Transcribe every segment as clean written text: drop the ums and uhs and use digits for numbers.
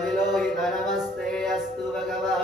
विलोहित नमस्ते अस्तु भगवः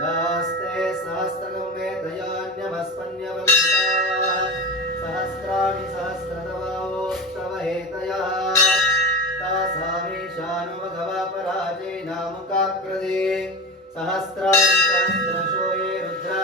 यास्ते सहस्रगम्येतयान्यमस्पन्यवन्ताः सहस्राणि सहस्रतवोत्तवहेतयः तासामीशानु भगवा पराजेनामुकाकृते सहस्राणि सहस्रशो ये रुद्र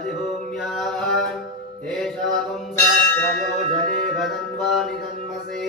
अधिभूम्यान् तेषां सहस्रयोजने वदन्वानि तन्मसे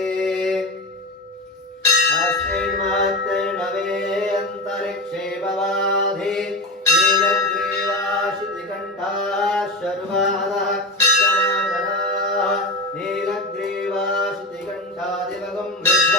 अन्तरिक्षे भवाधि नीलग्रीवाशितिकण्ठाः शर्वादः समाजराः नीलग्रीवाशितिकण्ठादिवगं रुद्र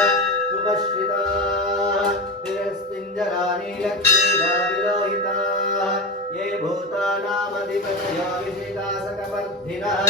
उपश्रिताः विरस्तिञ्जरा नीलग्रीवा विलोहिताः ये भूतानामधिपतयो विशिखासकवर्धिनः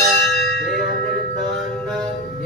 ये अनिर्दान्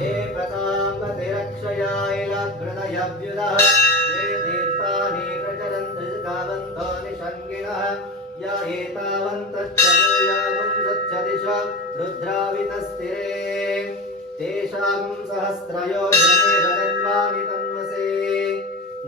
ये प्रतापतिरक्षयायलभृतयभ्युदः ये तीर्थानि प्रचरन्ति गावन्तो निषङ्गिणः या एतावन्तश्च भूयागुं सच्चदिश रुद्रावितस्थिरे तेषां सहस्रयोजने वदन्वानि तन्मसे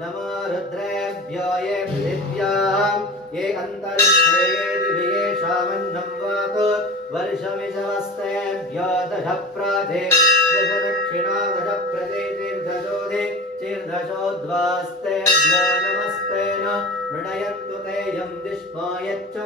नमो रुद्रेभ्यो ये पृथिव्यां ये अन्तरिक्षे ये दिवि येषामन्नं वातो वर्षमिषवस्तेभ्यो दश प्राजे दश दक्षिणा दश प्रजे तीर्धशोधे चीर्धशोद्वास्तेभ्यो नमस्तेन मृणयन्तु ते यं दिष्मायच्च न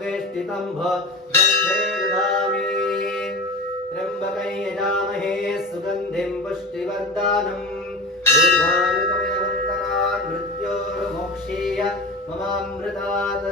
द्वेष्टितं भो गन्धे ददामि त्र्यम्बकै यजामहे सुगन्धिं पुष्टिवर्धनम् ऊर्ध्वानुगमयवन्दनान् मृत्योर्मोक्षीय ममामृतात्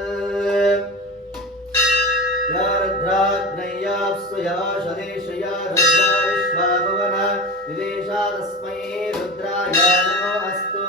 या रुद्राग्नय्याप्सु या शदेशया रुद्रा विश्वा भुवन विवेशा तस्मै रुद्राय नमो अस्तु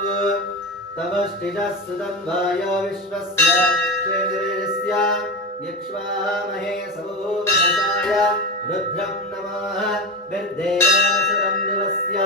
तमष्टिजः सुतन्वाय विश्वस्य श्वेतवेदस्य यक्ष्वामहे सभूवनसाय रुद्रं नमः विर्देवासुरं दिवस्य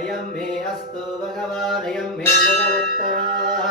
अयं मे अस्तु भगवान् अयं मे भगवत्तराः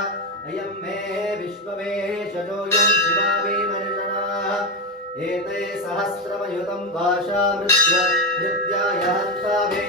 अयं मे विश्ववेशजोऽयं शिवा विमर्शनाः एते सहस्रमयुतं भाषा मृत्याय हन्तावे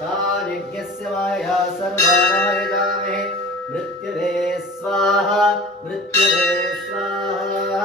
तान् यज्ञस्य माया सर्वानमयजामहे मृत्युवे स्वाहा मृत्युवे स्वाहा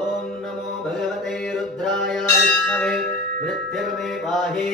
ॐ नमो भगवते रुद्राय विष्णवे मृत्युर्मे पाहि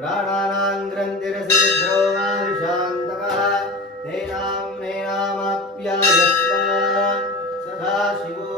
प्राणानां ग्रन्थिरसिरुद्रो मा विशान्तकः तेनाम्नेनामाप्यायस्व सदाशिवो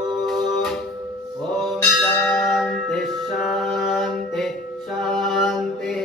ॐ शान्ति शान्ति शान्तिः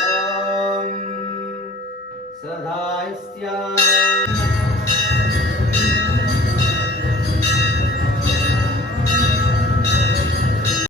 ॐ सदा स्यात्